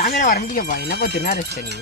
சாமியான வரம்பிக்கப்பா என்னப்பா திருநாரஸ்ட நீ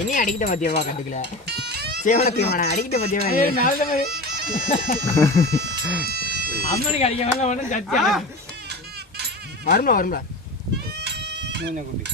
என்னையும் அடிக்கிட்ட மத்தியவா கட்டுக்கல சேவனத்தை அடிக்கிட்ட மத்தியவா அம்மனுக்கு அடிக்க வேண்டாம் சத்தியா வருமா வருமா என்ன குட்டி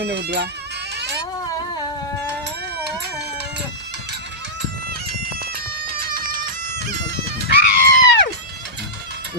என்ன குட்டியா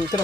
உத்தர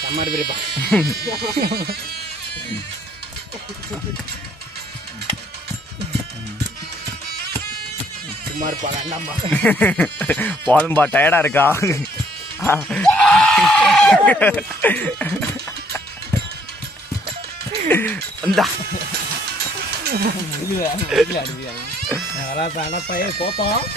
சம்மாரி பெரியப்பா சும்மா இருப்பா வேண்டாம்பா போதும்பா டயர்டா இருக்கா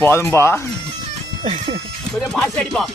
போதும்பா கொஞ்சம் பாஸ் அடிப்பா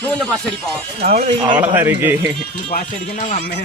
கொஞ்சம் பாஸ் அடிப்பா அவ்வளவுதான் இருக்கு பாஸ் அடிக்கணும் அவங்க அம்மையா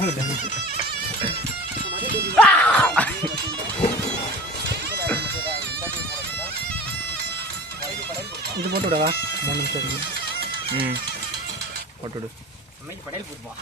இது போட்டு விடவா 3 நிமிஷம் போட்டு விடு அம்மைக்கு படையல் போட்டுப்பா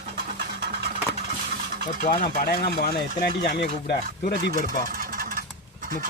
போதான் படையெல்லாம் போதான் எத்தனை வாட்டி சாமியை கூப்பிட தூரத்தி போயிருப்பா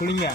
குளிங்க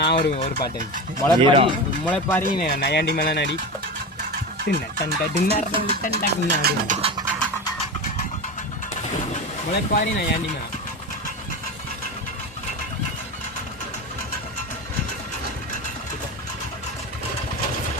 நான் ஒரு பாட்டு முளைப்பாரி நையாண்டி மேல நடி முளைப்பாரி நையாண்டி மேல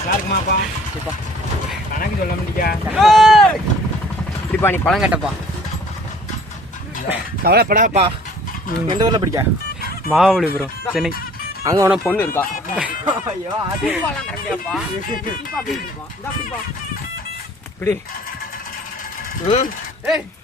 நல்லா இருக்குமாப்பா கணக்கு சொல்ல முடியா இப்படிப்பா நீ பழம் கட்டப்பா கவலைப்படாப்பா எந்த ஊர்ல பிடிக்க மகாபலிபுரம் சென்னை அங்க உன பொண்ணு இருக்கா இப்படி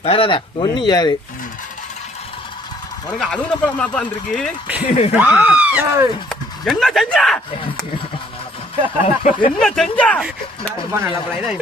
வேறதா ஒண்ணு ஏது உனக்கு அதுவும் பழமாப்பா இருந்திருக்கு என்ன செஞ்சா என்ன செஞ்சா நல்ல பழம்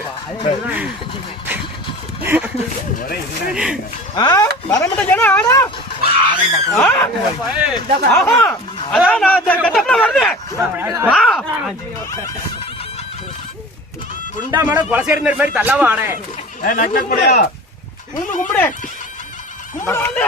வரமாட்டேன் ஜனா ஆனா அதான் நான் கட்டப்பட வருது குண்டா மேடம் கொலை சேர்ந்த மாதிரி தள்ளவா ஆனே கும்பிடு கும்பிடு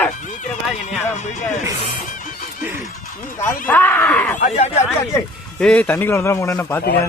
ஏய் தண்ணிக்குள்ள வந்துட போன பாத்துக்க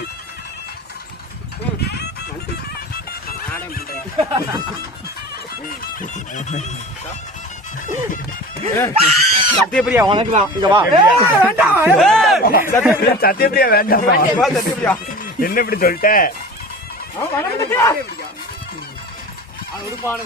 சத்தியப்பிரியா உனக்கு தான் இங்க வா சத்தியப்பிரியா வேண்டாம் சத்தியப்பிரியா என்ன இப்படி சொல்லிட்ட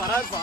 வராதுப்பா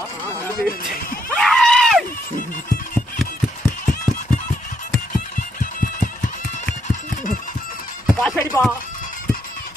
பாசடிப்பா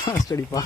பாஸ்டடிப்பா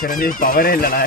சிரஞ்சீவி பவரே இல்லடா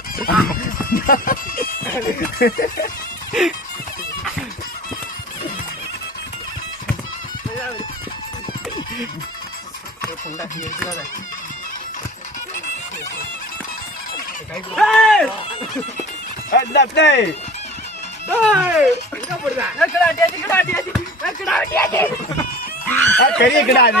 பெரிய கிடாது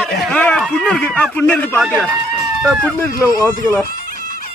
புண்ணு இருக்கு புண்ணு இருக்கு பாத்துக்க புண்ணு இருக்குல்ல பாத்துக்கல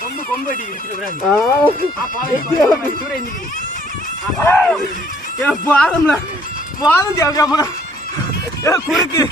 கொம்பு கொம்பு அடிக்குது பாதம்ல பாதம் தேவையாம குறுக்கு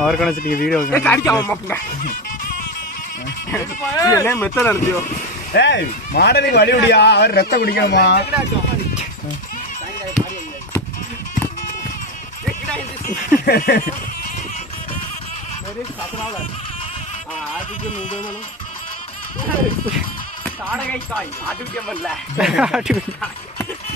அவர் கணச்சிட்டீங்க வீடியோ அடிக்க என்ன மெத்தட் அடிச்சியோ ஏய் மாடனுக்கு வழி விடியா அவர் ரத்தம் குடிக்கணுமா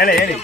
ஏழை ஏழை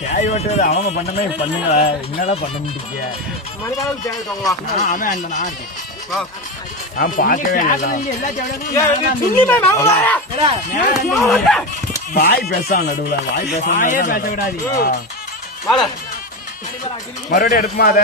தேய் ஓட்டுறது அவங்க பண்ணமே பண்ணுங்க. என்னடா பண்ண முடிய? அவன் அந்த நான் இருக்கேன். நான் பார்க்கவே இல்லை. எல்லா தேவையும் வாய் பேசாம நடுவுல வாய் பேசாம பேச விடாது. மறுபடியும் எடுக்குமா அத?